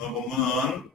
오늘 본문은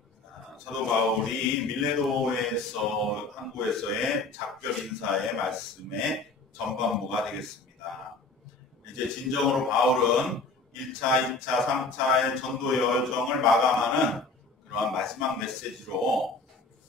사도 바울이 밀레도에서 항구에서의 작별 인사의 말씀의 전반부가 되겠습니다. 이제 진정으로 바울은 1차, 2차, 3차의 전도 여정을 마감하는 그러한 마지막 메시지로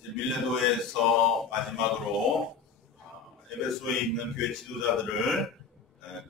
밀레도에서 마지막으로 에베소에 있는 교회 지도자들을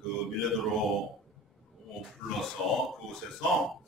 그 밀레도로 불러서 그곳에서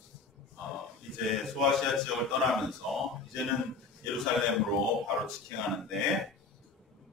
이제 소아시아 지역을 떠나면서 이제는 예루살렘으로 바로 직행하는데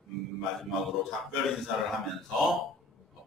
마지막으로 작별 인사를 하면서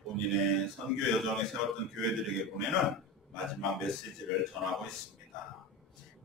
본인의 선교 여정에 세웠던 교회들에게 보내는 마지막 메시지를 전하고 있습니다.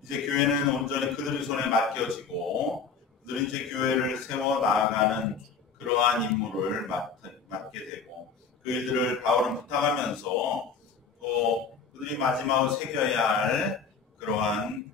이제 교회는 온전히 그들의 손에 맡겨지고 그들은 이제 교회를 세워 나아가는 그러한 임무를 맡게 되고 그 일들을 바울은 부탁하면서 또 그들이 마지막으로 새겨야 할 그러한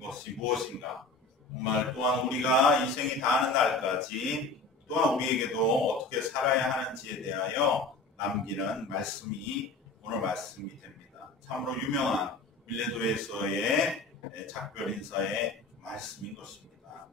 것이 무엇인가, 정말 또한 우리가 이 생이 다하는 날까지 또한 우리에게도 어떻게 살아야 하는지에 대하여 남기는 말씀이 오늘 말씀이 됩니다. 참으로 유명한 밀레도에서의 작별 인사의 말씀인 것입니다.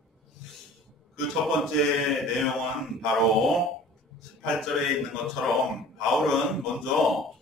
그 첫 번째 내용은 바로 18절에 있는 것처럼 바울은 먼저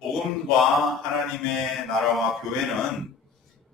복음과 하나님의 나라와 교회는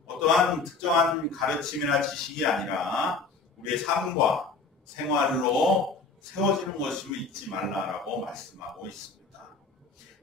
어떠한 특정한 가르침이나 지식이 아니라 우리의 삶과 생활로 세워지는 것임을 잊지 말라라고 말씀하고 있습니다.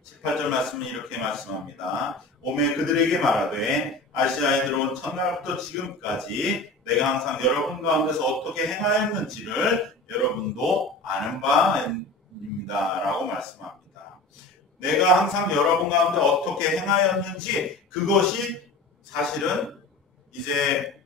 18절 말씀은 이렇게 말씀합니다. 오매 그들에게 말하되 아시아에 들어온 첫날부터 지금까지 내가 항상 여러분 가운데서 어떻게 행하였는지를 여러분도 아는 바입니다 라고 말씀합니다. 내가 항상 여러분 가운데 어떻게 행하였는지, 그것이 사실은 이제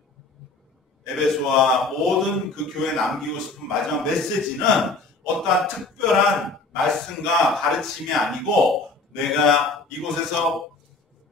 에베소와 모든 그 교회에 남기고 싶은 마지막 메시지는 어떠한 특별한 말씀과 가르침이 아니고 내가 이곳에서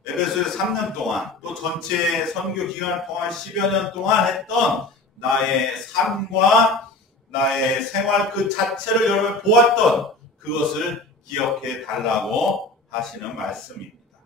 에베소에서 3년 동안 또 전체 선교 기간 동안 10여 년 동안 했던 나의 삶과 나의 생활 그 자체를 여러분 보았던 그것을 기억해 달라고 하시는 말씀입니다.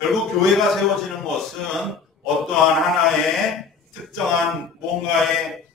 결국 교회가 세워지는 것은 어떠한 하나의 특정한 뭔가의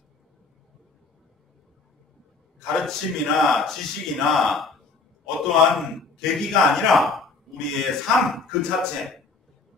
가르침이나 지식이나 어떠한 계기가 아니라 우리의 삶 그 자체,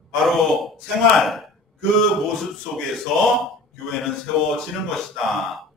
바로 생활 그 모습 속에서 교회는 세워지는 것이다.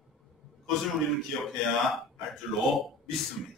그것을 우리는 기억해야 할 줄로 믿습니다.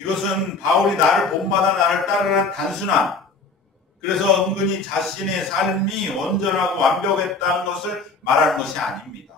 이것은 바울이 나를 본받아 나를 따르는 단순한, 그래서 은근히 자신의 삶이 온전하고 완벽했다는 것을 말하는 것이 아닙니다.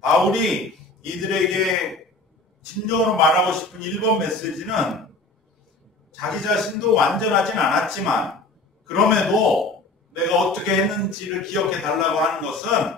바울이 이들에게 진정으로 말하고 싶은 1번 메시지는 자기 자신도 완전하진 않았지만 그럼에도 내가 어떻게 했는지를 기억해 달라고 하는 것은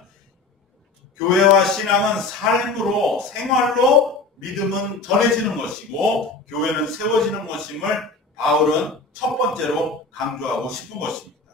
교회와 신앙은 삶으로, 생활로 믿음은 전해지는 것이고 교회는 세워지는 것임을 바울은 첫 번째로 강조하고 싶은 것입니다.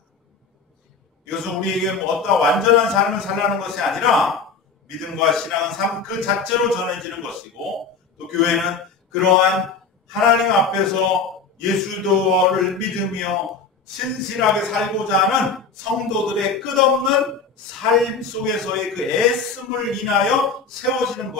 이것은 우리에게 어떤 완전한 삶을 살라는 것이 아니라 믿음과 신앙은 삶 그 자체로 전해지는 것이고 또 교회는 그러한 하나님 앞에서 예수도를 믿으며 신실하게 살고자 하는 성도들의 끝없는 삶 속에서의 그 애씀을 인하여 세워지는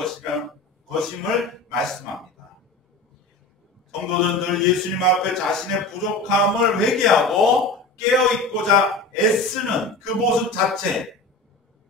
것임을 말씀합니다. 성도들은 늘 예수님 앞에 자신의 부족함을 회개하고 깨어있고자 애쓰는 그 모습 자체,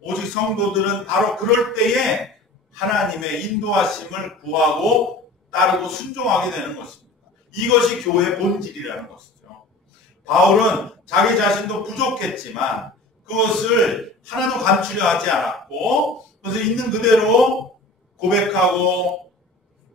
오직 성도들은 바로 그럴 때에 하나님의 인도하심을 구하고 따르고 순종하게 되는 것입니다. 이것이 교회의 본질이라는 것이죠. 바울은 자기 자신도 부족했지만 그것을 하나도 감추려 하지 않았고 그것을 있는 그대로 고백하고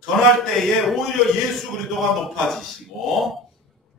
전할 때에 오히려 예수 그리스도가 높아지시고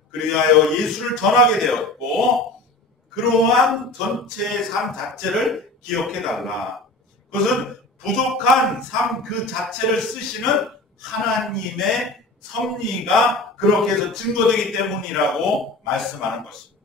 그리하여 예수를 전하게 되었고 그러한 전체의 삶 자체를 기억해달라. 그것은 부족한 삶 그 자체를 쓰시는 하나님의 섭리가 그렇게 해서 증거되기 때문이라고 말씀하는 것입니다.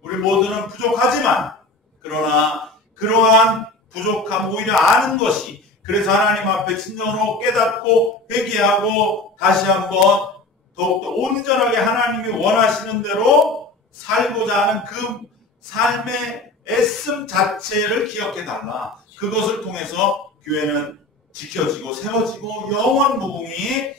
우리 모두는 부족하지만 그러나 그러한 부족함 오히려 아는 것이, 그래서 하나님 앞에 진정으로 깨닫고 회개하고 다시 한번 더욱더 온전하게 하나님이 원하시는 대로 살고자 하는 그 삶의 애씀 자체를 기억해달라. 그것을 통해서 교회는 지켜지고 세워지고 영원 무궁히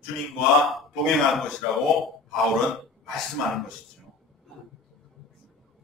주님과 동행할 것이라고 바울은 말씀하는 것이죠.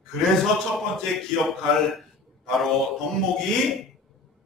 그래서 첫 번째 기억할 바로 덕목이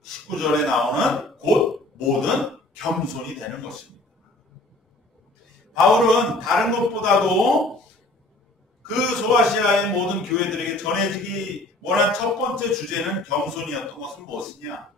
19절에 나오는 곧 모든 겸손이 되는 것입니다. 바울은 다른 것보다도 그 소아시아의 모든 교회들에게 전해지기 원한 첫 번째 주제는 겸손이었던 것은 무엇이냐?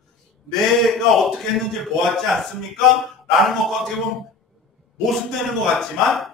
내가 어떻게 했는지 보았지 않습니까? 라는 것과 어떻게 보면 모순되는 것 같지만,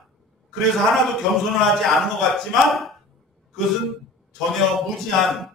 그래서 하나도 겸손하지 않은 것 같지만, 그것은 전혀 무지한,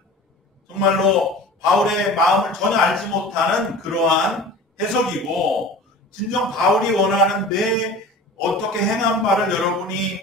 정말로 바울의 마음을 전혀 알지 못하는 그러한 해석이고, 진정 바울이 원하는 내 어떻게 행한 바를 여러분이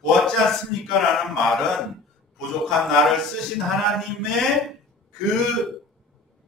보았지 않습니까? 라는 말은 부족한 나를 쓰신 하나님의 그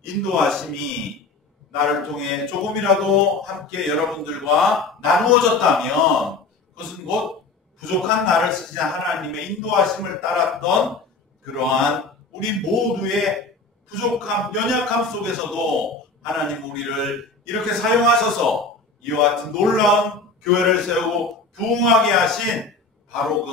인도하심이 나를 통해 조금이라도 함께 여러분들과 나누어졌다면 그것은 곧 부족한 나를 쓰신 하나님의 인도하심을 따랐던 그러한 우리 모두의 부족함, 연약함 속에서도 하나님 우리를 이렇게 사용하셔서 이와 같은 놀라운 교회를 세우고 부흥하게 하신 바로 그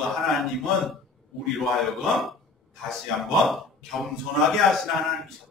하나님은 우리로 하여금 다시 한번 겸손하게 하신 하나님이셨다.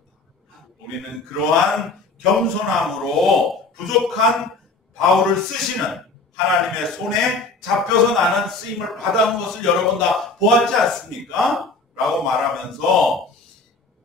우리는 그러한 겸손함으로 부족한 바울을 쓰시는 하나님의 손에 잡혀서 나는 쓰임을 받아온 것을 여러분 다 보았지 않습니까? 라고 말하면서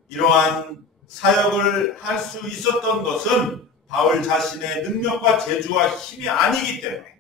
이러한 사역을 할 수 있었던 것은 바울 자신의 능력과 재주와 힘이 아니기 때문에,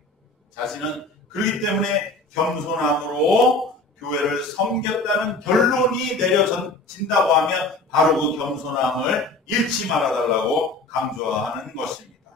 자신은 그렇기 때문에 겸손함으로 교회를 섬겼다는 결론이 내려진다고 하면 바로 그 겸손함을 잃지 말아달라고 강조하는 것입니다.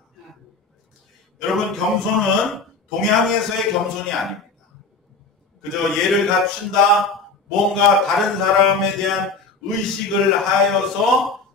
여러분, 겸손은 동양에서의 겸손이 아닙니다. 그저 예를 갖춘다, 뭔가 다른 사람에 대한 의식을 하여서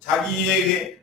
자기에게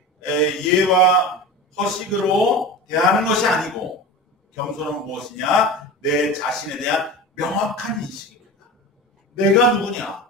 예와 허식으로 대하는 것이 아니고, 겸손은 무엇이냐? 내 자신에 대한 명확한 인식입니다. 내가 누구냐?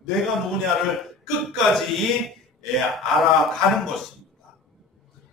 내가 누구냐를 끝까지 알아가는 것입니다.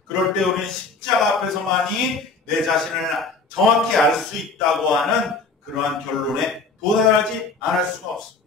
그럴 때 우리는 십자가 앞에서만이 내 자신을 정확히 알 수 있다고 하는 그러한 결론에 도달하지 않을 수가 없습니다.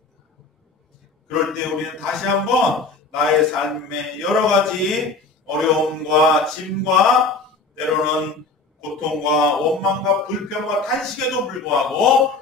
그럴 때 우리는 다시 한번 나의 삶의 여러 가지 어려움과 짐과 때로는 고통과 원망과 불평과 탄식에도 불구하고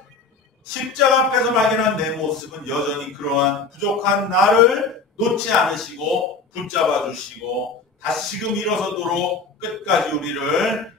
십자가 앞에서 발견한 내 모습은 여전히 그러한 부족한 나를 놓지 않으시고 붙잡아 주시고 다시금 일어서도록 끝까지 우리를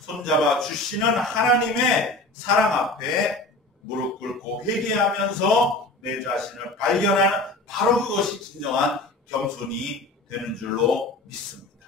손잡아 주시는 하나님의 사랑 앞에 무릎 꿇고 회개하면서 내 자신을 발견하는 바로 그것이 진정한 겸손이 되는 줄로 믿습니다.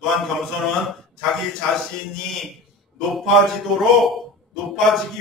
또한 겸손은 자기 자신이 높아지기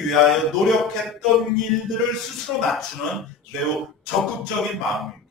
위하여 노력했던 일들을 스스로 낮추는 매우 적극적인 마음입니다.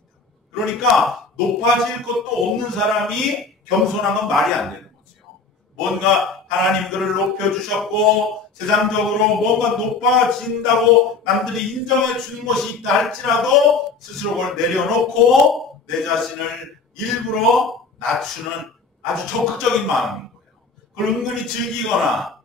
그러니까 높아질 것도 없는 사람이 겸손한 건 말이 안 되는 거죠. 뭔가 하나님 그를 높여주셨고 세상적으로 뭔가 높아진다고 남들이 인정해 주는 것이 있다 할지라도 스스로 그걸 내려놓고 내 자신을 일부러 낮추는 아주 적극적인 마음인 거예요. 그걸 은근히 즐기거나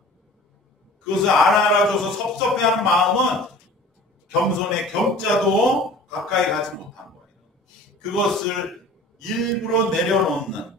그것을 안 알아줘서 섭섭해하는 마음은 겸손의 겸자도 가까이 가지 못한 거예요. 그것을 일부러 내려놓는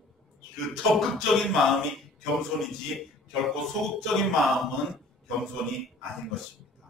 그 적극적인 마음이 겸손이지 결코 소극적인 마음은 겸손이 아닌 것입니다.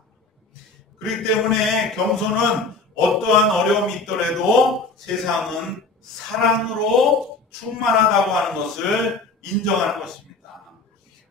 그렇기 때문에 겸손은 어떠한 어려움이 있더라도 세상은 사랑으로 충만하다고 하는 것을 인정하는 것입니다.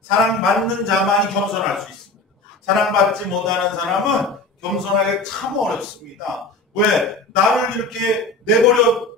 사랑받는 자만이 겸손할 수 있습니다. 사랑받지 못하는 사람은 겸손하기 참 어렵습니다. 왜? 나를 이렇게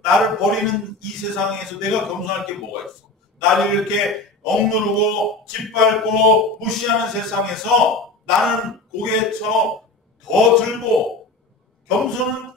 나를 버리는 이 세상에서 내가 겸손할 게 뭐가 있어? 나를 이렇게 억누르고 짓밟고 무시하는 세상에서 나는 고개 쳐 더 들고 겸손은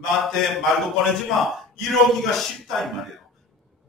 나한테 말도 꺼내지 마. 이러기가 쉽다 이 말이에요.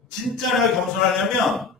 진짜 내가 겸손하려면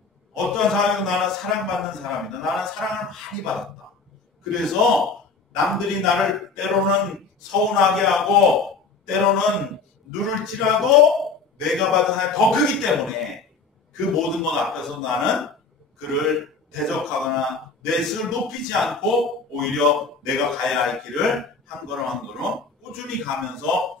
어떠한 상황에서 나는 사랑받는 사람이다. 나는 사랑을 많이 받았다. 그래서 남들이 나를 때로는 서운하게 하고 때로는 누를 찌라도 내가 받은 상이 더 크기 때문에 그 모든 것 앞에서 나는 그를 대적하거나 내 스를 높이지 않고 오히려 내가 가야 할 길을 한 걸음 한 걸음 꾸준히 가면서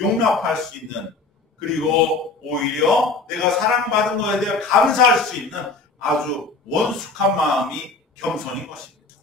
용납할 수 있는, 그리고 오히려 내가 사랑받은 것에 대해 감사할 수 있는 아주 원숙한 마음이 겸손인 것입니다.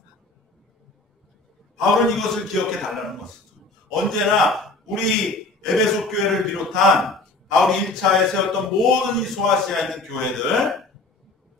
바울은 이것을 기억해 달라는 것이죠. 언제나 우리 에베소 교회를 비롯한 바울이 1차에 세웠던 모든 이 소아시아에 있는 교회들,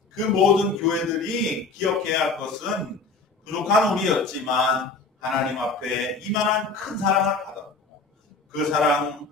그 모든 교회들이 기억해야 할 것은 부족한 우리였지만 하나님 앞에 이만한 큰 사랑을 받았고 그 사랑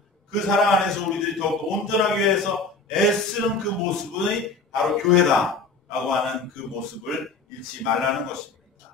안에서 우리들이 더욱 온전하기 위해서 애쓰는 그 모습이 바로 교회다라고 하는 그 모습을 잃지 말라는 것입니다.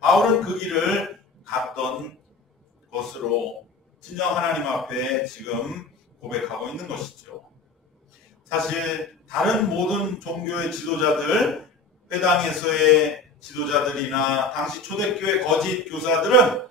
바울은 그 길을 갔던 것으로 진정 하나님 앞에 지금 고백하고 있는 것이죠. 사실 다른 모든 종교의 지도자들, 회당에서의 지도자들이나 당시 초대교회 거짓 교사들은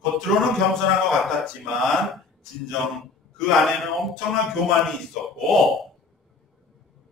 겉으로는 겸손한 것 같았지만 진정 그 안에는 엄청난 교만이 있었고,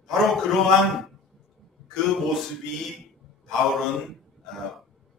바로 그러한 그 모습이 바울은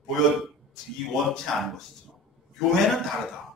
보여지기 원치 않은 것이죠. 교회는 다르다.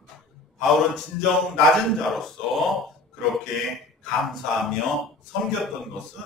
바울은 진정 낮은 자로서 그렇게 감사하며 섬겼던 것은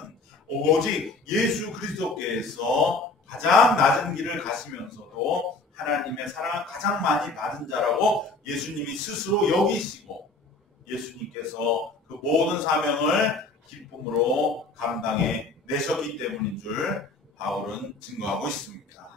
오직 예수 그리스도께서 가장 낮은 길을 가시면서도 하나님의 사랑을 가장 많이 받은 자라고 예수님이 스스로 여기시고 예수님께서 그 모든 사명을 기쁨으로 감당해 내셨기 때문인 줄 바울은 증거하고 있습니다.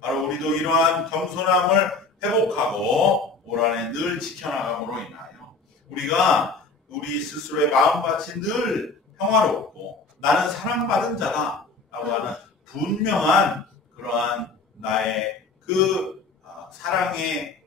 바로 우리도 이러한 겸손함을 회복하고 올 한해 늘 지켜나감으로 인하여 우리가 우리 스스로의 마음밭이 늘 평화롭고 나는 사랑받은 자다 라고 하는 분명한 그러한 나의 그 사랑의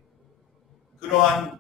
그러한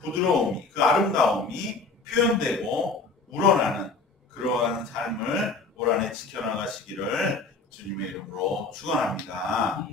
부드러움이, 그 아름다움이 표현되고 우러나는 그러한 삶을 올 한해 지켜나가시기를 주님의 이름으로 축원합니다.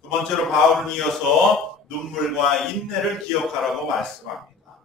두 번째로 바울은 이어서 눈물과 인내를 기억하라고 말씀합니다.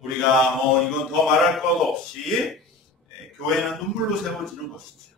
우리가 이건 더 말할 것 없이 교회는 눈물로 세워지는 것이죠.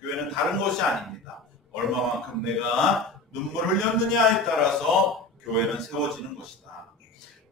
교회는 다른 것이 아닙니다. 얼마만큼 내가 눈물을 흘렸느냐에 따라서 교회는 세워지는 것이다.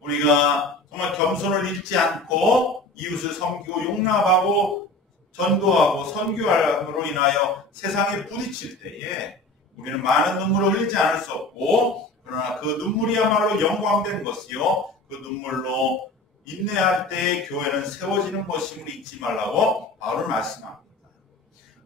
우리가 정말 겸손을 잃지 않고 이웃을 섬기고 용납하고 전도하고 선교함으로 인하여 세상에 부딪힐 때에 우리는 많은 눈물을 흘리지 않을 수 없고, 그러나 그 눈물이야말로 영광된 것이요 그 눈물로 인내할 때 교회는 세워지는 것임을 잊지 말라고 바울은 말씀합니다.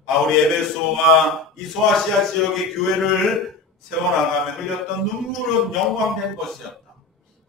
바울이 에베소와 이 소아시아 지역의 교회를 세워나가며 흘렸던 눈물은 영광된 것이었다.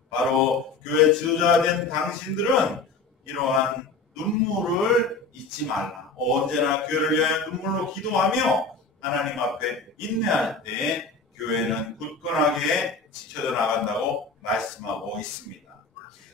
바로 교회 지도자가 된 당신들은 이러한 눈물을 잊지 말라. 언제나 교회를 위하여 눈물로 기도하며 하나님 앞에 인내할 때 교회는 굳건하게 지켜져 나간다고 말씀하고 있습니다.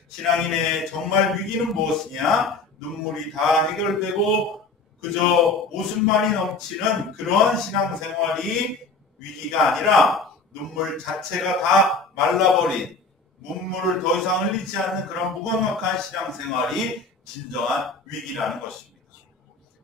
신앙인의 정말 위기는 무엇이냐? 눈물이 다 해결되고 그저 웃음만이 넘치는 그러한 신앙생활이 위기가 아니라 눈물 자체가 다 말라버린, 눈물을 더 이상 흘리지 않는 그런 무감각한 신앙생활이 진정한 위기라는 것입니다.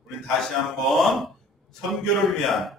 우리는 다시 한번 선교를 위한,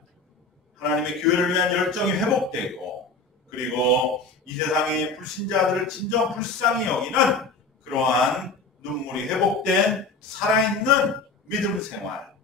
하나님의 교회를 위한 열정이 회복되고, 그리고 이 세상의 불신자들을 진정 불쌍히 여기는 그러한 눈물이 회복된 살아있는 믿음 생활,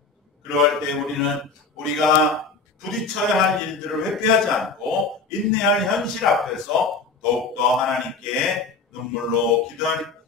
그러할 때 우리는 우리가 부딪혀야 할 일들을 회피하지 않고 인내할 현실 앞에서 더욱더 하나님께 눈물로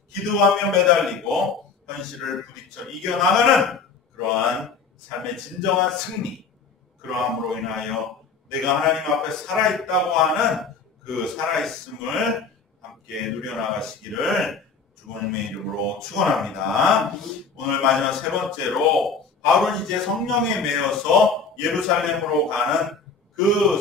기도하며 매달리고 현실을 부딪혀 이겨나가는 그러한 삶의 진정한 승리, 그러함으로 인하여 내가 하나님 앞에 살아있다고 하는 그 살아있음을 함께 누려나가시기를 주님의 이름으로 축원합니다. 오늘 마지막 세 번째로 바울은 이제 성령에 매여서 예루살렘으로 가는 그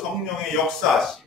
성령의 역사하심,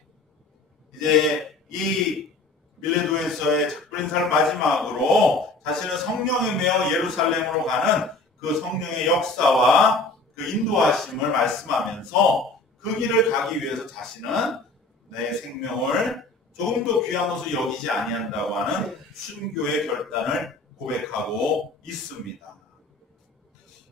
이제 이 밀레도에서의 작별 인사를 마지막으로 자신은 성령에 매여 예루살렘으로 가는 그 성령의 역사와 그 인도하심을 말씀하면서 그 길을 가기 위해서 자신은 내 생명을 조금도 귀한 것을 여기지 아니한다고 하는 순교의 결단을 고백하고 있습니다.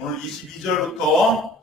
오늘 22절부터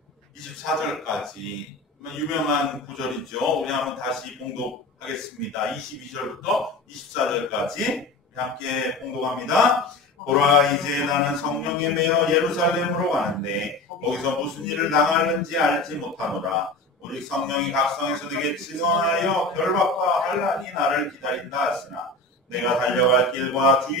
24절까지 유명한 구절이죠. 우리 한번 다시 봉독하겠습니다. 22절부터 24절까지 함께 봉독합니다. 보라, 이제 나는 성령에 매여 예루살렘으로 가는데 거기서 무슨 일을 당하는지 알지 못하노라. 오직 성령이 각성에서 내게 증언하여 결박과 환난이 나를 기다린다 하시나 내가 달려갈 길과 주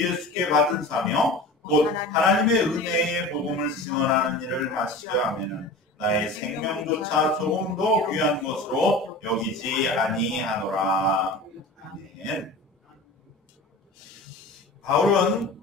예수께 받은 사명 곧 하나님의 은혜의 복음을 증언하는 일을 마치려 하면은 나의 생명조차 조금도 귀한 것으로 여기지 아니하노라. 아멘. 바울은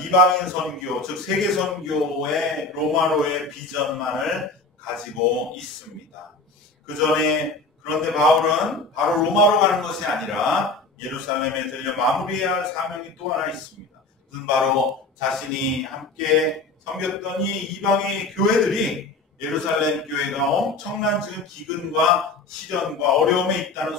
이방인 선교, 즉 세계 선교의 로마로의 비전만을 가지고 있습니다. 그 전에 그런데 바울은 바로 로마로 가는 것이 아니라 예루살렘에 들려 마무리해야 할 사명이 또 하나 있습니다. 그것은 바로 자신이 함께 섬겼던 이 이방의 교회들이 예루살렘 교회가 엄청난 지금 기근과 시련과 어려움에 있다는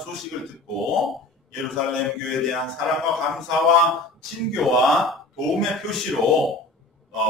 소식을 듣고 예루살렘 교회에 대한 사랑과 감사와 친교와 도움의 표시로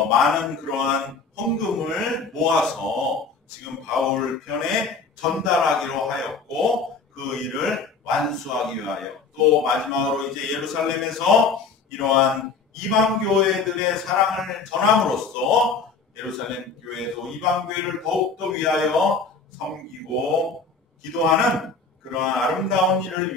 많은 그러한 헌금을 모아서 지금 바울 편에 전달하기로 하였고 그 일을 완수하기 위하여 또 마지막으로 이제 예루살렘에서 이러한 이방 교회들의 사랑을 전함으로써 예루살렘 교회도 이방 교회를 더욱더 위하여 섬기고 기도하는 그러한 아름다운 일을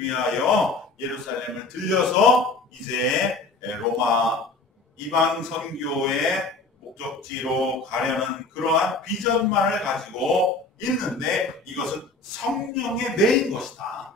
위하여 예루살렘을 들려서 이제 로마 이방 선교의 목적지로 가려는 그러한 비전만을 가지고 있는데 이것은 성령에 매인 것이다.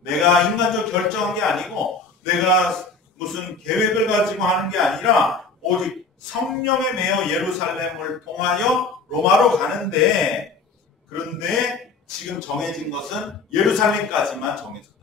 내가 인간적으로 결정한 게 아니고 내가 무슨 계획을 가지고 하는 게 아니라 오직 성령에 매여 예루살렘을 통하여 로마로 가는데 그런데 지금 정해진 것은 예루살렘까지만 정해졌다.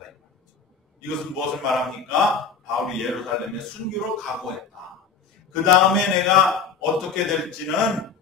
이것은 무엇을 말합니까? 바울이 예루살렘에 순교를 각오했다. 그 다음에 내가 어떻게 될지는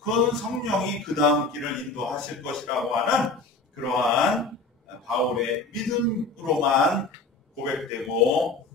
그 성령이 그 다음 길을 인도하실 것이라고 하는 그러한 바울의 믿음으로만 고백되고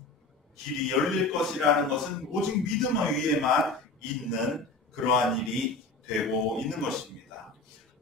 길이 열릴 것이라는 것은 오직 믿음 위에만 있는 그러한 일이 되고 있는 것입니다.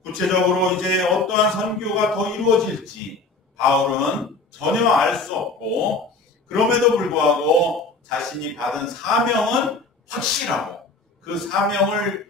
구체적으로 이제 어떠한 선교가 더 이루어질지 바울은 전혀 알 수 없고 그럼에도 불구하고 자신이 받은 사명은 확실하고 그 사명을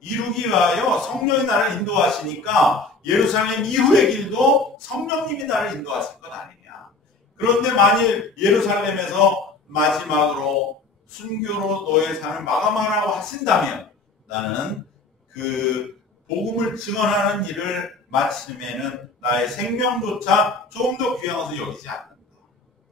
이루기 위하여 성령이 나를 인도하시니까 예루살렘 이후의 길도 성령님이 나를 인도하실 것 아니냐. 그런데 만일 예루살렘에서 마지막으로 순교로 너의 삶을 마감하라고 하신다면 나는 그 복음을 증언하는 일을 마치면은 나의 생명조차 조금 더 귀한 것을 여기지 않는다.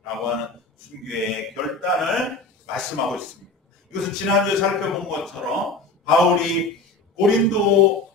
라고 하는 순교의 결단을 말씀하고 있습니다. 이것은 지난주에 살펴본 것처럼 바울이 고린도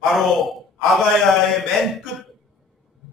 바로 아가야의 맨 끝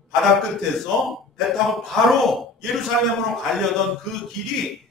바다 끝에서 배 타고 바로 예루살렘으로 가려던 그 길이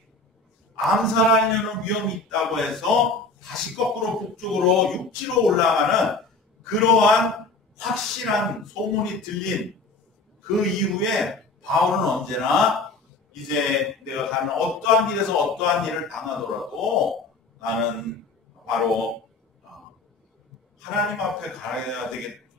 암살하려는 위험이 있다고 해서 다시 거꾸로 북쪽으로 육지로 올라가는 그러한 확실한 소문이 들린 그 이후에 바울은 언제나 이제 내가 가는 어떠한 길에서 어떠한 일을 당하더라도 나는 바로 하나님 앞에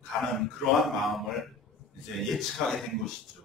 가는 그러한 마음을 이제 예측하게 된 것이죠.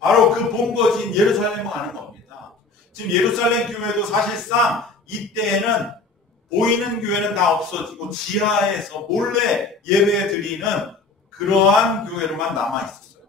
바로 그 본거지인 예루살렘에 가는 겁니다. 지금 예루살렘 교회도 사실상 이때에는 보이는 교회는 다 없어지고 지하에서 몰래 예배 드리는 그러한 교회로만 남아 있었어요.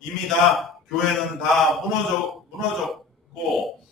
이미 다 교회는 다 무너졌고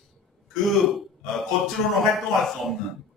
그 겉으로는 활동할 수 없는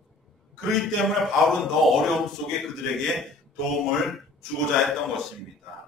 그렇기 때문에 바울은 더 어려움 속에 그들에게 도움을 주고자 했던 것입니다.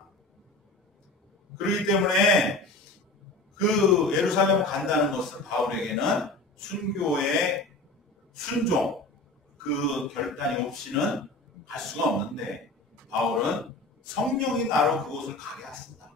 그렇기 때문에 그 예루살렘을 간다는 것은 바울에게는 순교의 순종 그 결단이 없이는 갈 수가 없는데 바울은 성령이 나로 그곳을 가게 하신다.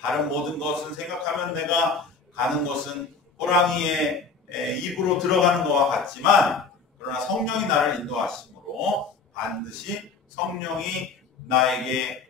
다른 모든 것은 생각하면 내가 가는 것은 호랑이의 입으로 들어가는 것과 같지만 그러나 성령이 나를 인도하심으로 반드시 성령이 나에게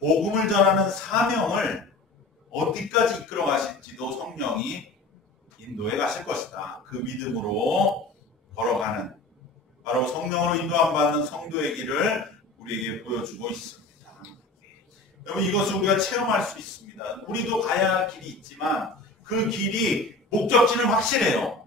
복음을 전하는 사명을 어디까지 이끌어 가실지도 성령이 인도해 가실 것이다. 그 믿음으로 걸어가는 바로 성령으로 인도함 받는 성도의 길을 우리에게 보여주고 있습니다. 여러분 이것을 우리가 체험할 수 있습니다. 우리도 가야 할 길이 있지만 그 길이 목적지는 확실해요.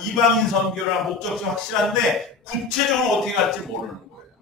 이방인 선교라는 목적지는 확실한데 구체적으로 어떻게 갈지 모르는 거예요.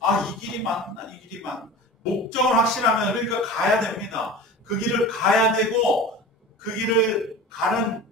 아, 이 길이 맞나? 이 길이 맞나? 목적은 확실하면 그러니까 가야 됩니다. 그 길을 가야 되고 그 길을 가는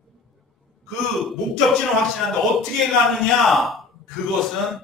그 목적지는 확실한데 어떻게 가느냐? 그것은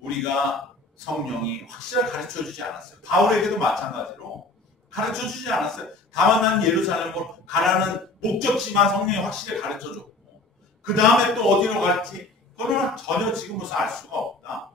우리가 성령이 확실하게 가르쳐주지 않았어요. 바울에게도 마찬가지로 가르쳐주지 않았어요. 다만 나는 예루살렘으로 가라는 목적지만 성령이 확실히 가르쳐줬고 그 다음에 또 어디로 갈지 그거는 전혀 지금으로서 알 수가 없다.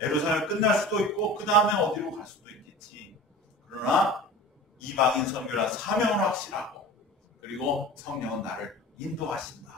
예루살렘 끝날 수도 있고 그 다음에 어디로 갈 수도 있겠지. 그러나 이방인 선교란 사명은 확실하고 그리고 성령은 나를 인도하신다.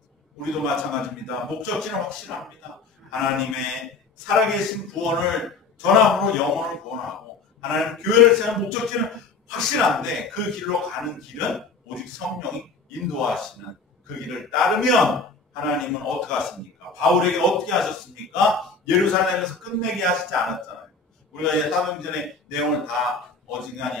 우리도 마찬가지입니다. 목적지는 확실합니다. 하나님의 살아계신 구원을 전함으로 영혼을 구원하고 하나님 교회를 세우는 목적지는 확실한데 그 길로 가는 길은 오직 성령이 인도하시는 그 길을 따르면 하나님은 어떻게 하십니까? 바울에게 어떻게 하셨습니까? 예루살렘에서 끝내게 하시지 않았잖아요. 우리가 이제 사도행전의 내용을 다 어지간히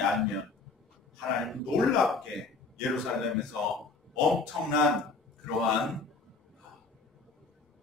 알면 하나님은 놀랍게 예루살렘에서 엄청난 그러한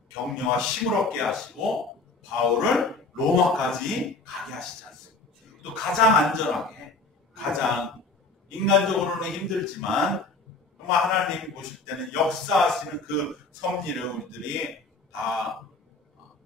격려와 힘을 얻게 하시고 바울을 로마까지 가게 하시지 않습니까? 또 가장 안전하게 가장 인간적으로는 힘들지만 정말 하나님 보실 때는 역사하시는 그 섭리를 우리들이 다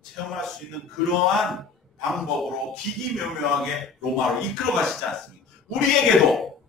체험할 수 있는 그러한 방법으로 기기묘묘하게 로마로 이끌어 가시지 않습니까? 우리에게도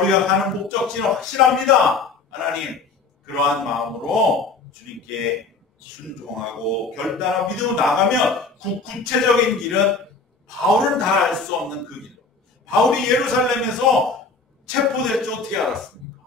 우리가 가는 목적지는 확실합니다. 하나님 그러한 마음으로 주님께 순종하고 결단하고 믿음으로 나가면 구체적인 길은 바울은 다 알 수 없는 그 길로 바울이 예루살렘에서 체포될 줄 어떻게 알았습니까?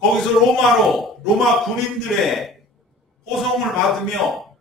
거기서 로마 군인들의 호송을 받으며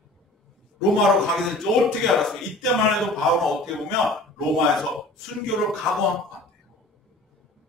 로마로 가게 될 줄 어떻게 알았어요? 이때만 해도 바울은 어떻게 보면 로마에서 순교를 각오한 것 같아요.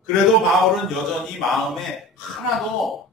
그래도 바울은 여전히 마음에 하나도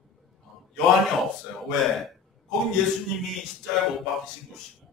여한이 없어요. 왜? 거긴 예수님이 십자가에 못 박히신 곳이고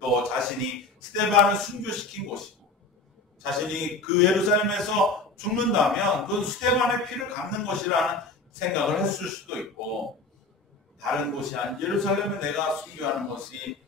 또 자신이 스데반을 순교시킨 곳이고 자신이 그 예루살렘에서 죽는다면 그건 스데반의 피를 갚는 것이라는 생각을 했을 수도 있고 다른 곳이 아닌 예루살렘에 내가 순교하는 것이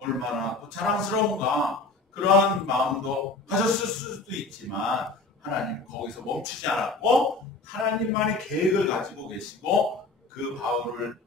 얼마나 또 자랑스러운가 그러한 마음도 가졌을 수도 있지만 하나님 거기서 멈추지 않았고 하나님만의 계획을 가지고 계시고 그 바울을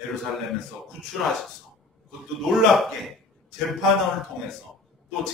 예루살렘에서 구출하셔서 그것도 놀랍게 재판을 통해서 또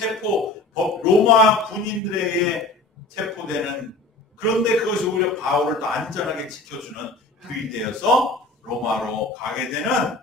로마 군인들에 의해 체포되는 그런데 그것이 오히려 바울을 더 안전하게 지켜주는 길이 되어서 로마로 가게 되는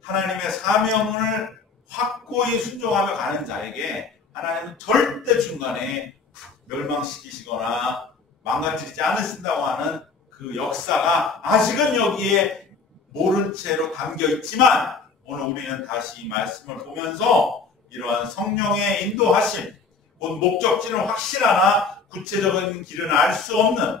하나님의 사명을 확고히 순종하며 가는 자에게 하나님은 절대 중간에 멸망시키시거나 망가뜨리지 않으신다고 하는 그 역사가 아직은 여기에 모른 채로 담겨 있지만 오늘 우리는 다시 이 말씀을 보면서 이러한 성령의 인도하심, 곧 목적지는 확실하나 구체적인 길은 알 수 없는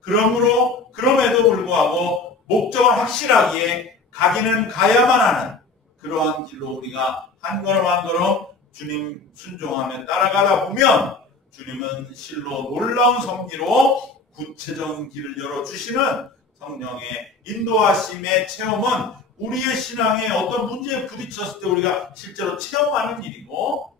그럼에도 불구하고 목적은 확실하기에 가기는 가야만 하는 그러한 길로 우리가 한 걸음 한 걸음 주님 순종하며 따라가다 보면 주님은 실로 놀라운 섭리로 구체적인 길을 열어주시는 성령의 인도하심의 체험은 우리의 신앙에 어떤 문제에 부딪혔을 때 우리가 실제로 체험하는 일이고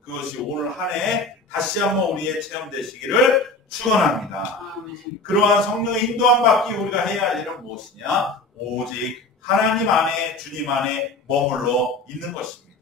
그것이 오늘 한 해 다시 한번 우리의 체험되시기를 축원합니다. 그러한 성령의 인도함 받기 우리가 해야 할 일은 무엇이냐? 오직 하나님 안에 주님 안에 머물러 있는 것입니다.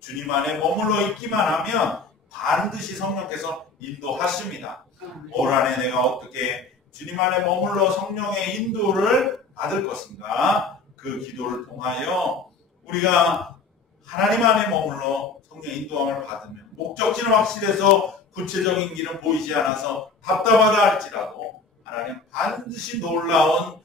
주님 안에 머물러 있기만 하면 반드시 성령께서 인도하십니다. 올 한 해 내가 어떻게 주님 안에 머물러 성령의 인도를 받을 것인가? 그 기도를 통하여 우리가 하나님 안에 머물러 성령의 인도함을 받으면 목적지는 확실해서 구체적인 길은 보이지 않아서 답답하다 할지라도 하나님 반드시 놀라운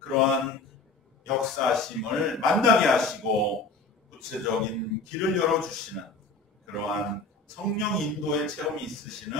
그러한 역사심을 만나게 하시고 구체적인 길을 열어주시는 그러한 성령 인도의 체험이 있으시는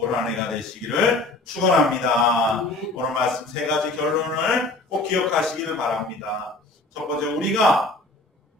올 한 해가 되시기를 축원합니다. 오늘 말씀 세 가지 결론을 꼭 기억하시기를 바랍니다. 첫 번째, 우리가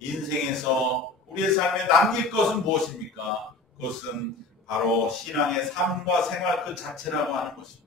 인생에서 우리의 삶에 남길 것은 무엇입니까? 그것은 바로 신앙의 삶과 생활 그 자체라고 하는 것입니다.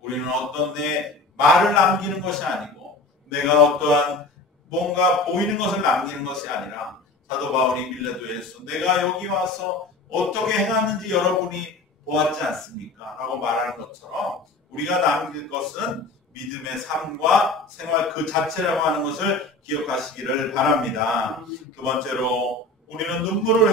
우리는 어떤 내 말을 남기는 것이 아니고 내가 어떠한 뭔가 보이는 것을 남기는 것이 아니라 사도 바울이 밀레도에서 내가 여기 와서 어떻게 행하는지 여러분이 보았지 않습니까? 라고 말하는 것처럼 우리가 남길 것은 믿음의 삶과 생활 그 자체라고 하는 것을 기억하시기를 바랍니다. 두 번째로 우리는 눈물을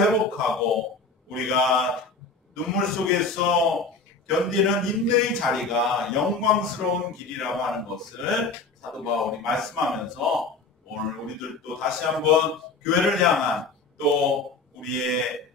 회복하고 우리가 눈물 속에서 견디는 인내의 자리가 영광스러운 길이라고 하는 것을 사도 바울이 말씀하면서 오늘 우리들도 다시 한번 교회를 향한 또 우리의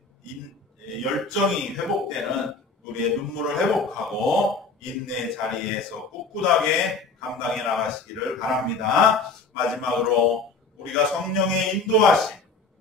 열정이 회복되는 우리의 눈물을 회복하고 인내의 자리에서 꿋꿋하게 감당해 나가시기를 바랍니다. 마지막으로 우리가 성령의 인도하심,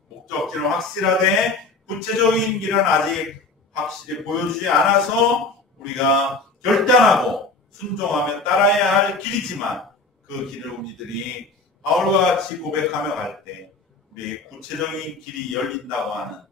목적지는 확실하되 구체적인 길은 아직 확실히 보여주지 않아서 우리가 결단하고 순종하며 따라야 할 길이지만 그 길을 우리들이 바울과 같이 고백하며 갈 때 우리의 구체적인 길이 열린다고 하는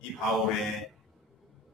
이 바울의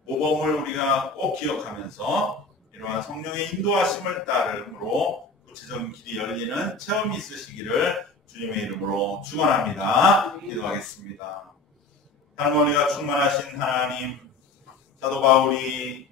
모범을 우리가 꼭 기억하면서 이러한 성령의 인도하심을 따름으로 구체적인 길이 열리는 체험이 있으시기를 주님의 이름으로 축원합니다. 기도하겠습니다. 할머니가 충만하신 하나님, 사도 바울이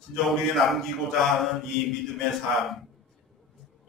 진정 우리에게 남기고자 하는 이 믿음의 삶,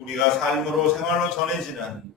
우리가 삶으로 생활로 전해지는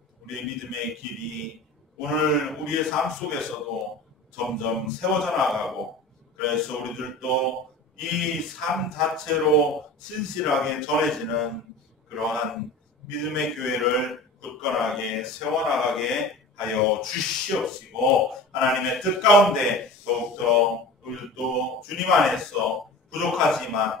우리의 믿음의 길이 오늘 우리의 삶 속에서도 점점 세워져 나가고, 그래서 우리들도 이 삶 자체로 신실하게 전해지는 그러한 믿음의 교회를 굳건하게 세워나가게 하여 주시옵시고, 하나님의 뜻 가운데 더욱더 우리들도 주님 안에서 부족하지만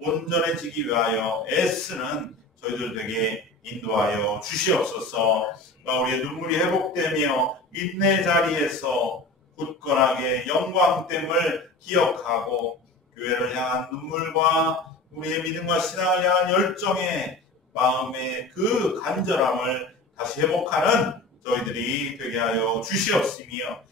온전해지기 위하여 애쓰는 저희들 되게 인도하여 주시옵소서. 우리의 눈물이 회복되며 인내 자리에서 굳건하게 영광됨을 기억하고 교회를 향한 눈물과 우리의 믿음과 신앙을 향한 열정의 마음의 그 간절함을 다시 회복하는 저희들이 되게 하여 주시옵시며,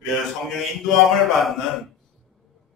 그래야 성령의 인도함을 받는,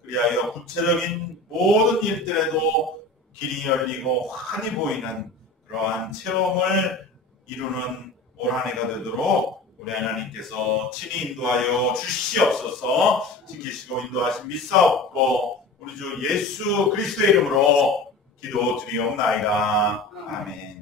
그리하여 구체적인 모든 일들에도 길이 열리고 환히 보이는 그러한 체험을 이루는 올 한 해가 되도록 우리 하나님께서 친히 인도하여 주시옵소서. 지키시고 인도하신 믿사옵고 우리 주 예수 그리스도의 이름으로 기도드리옵나이다. 아멘.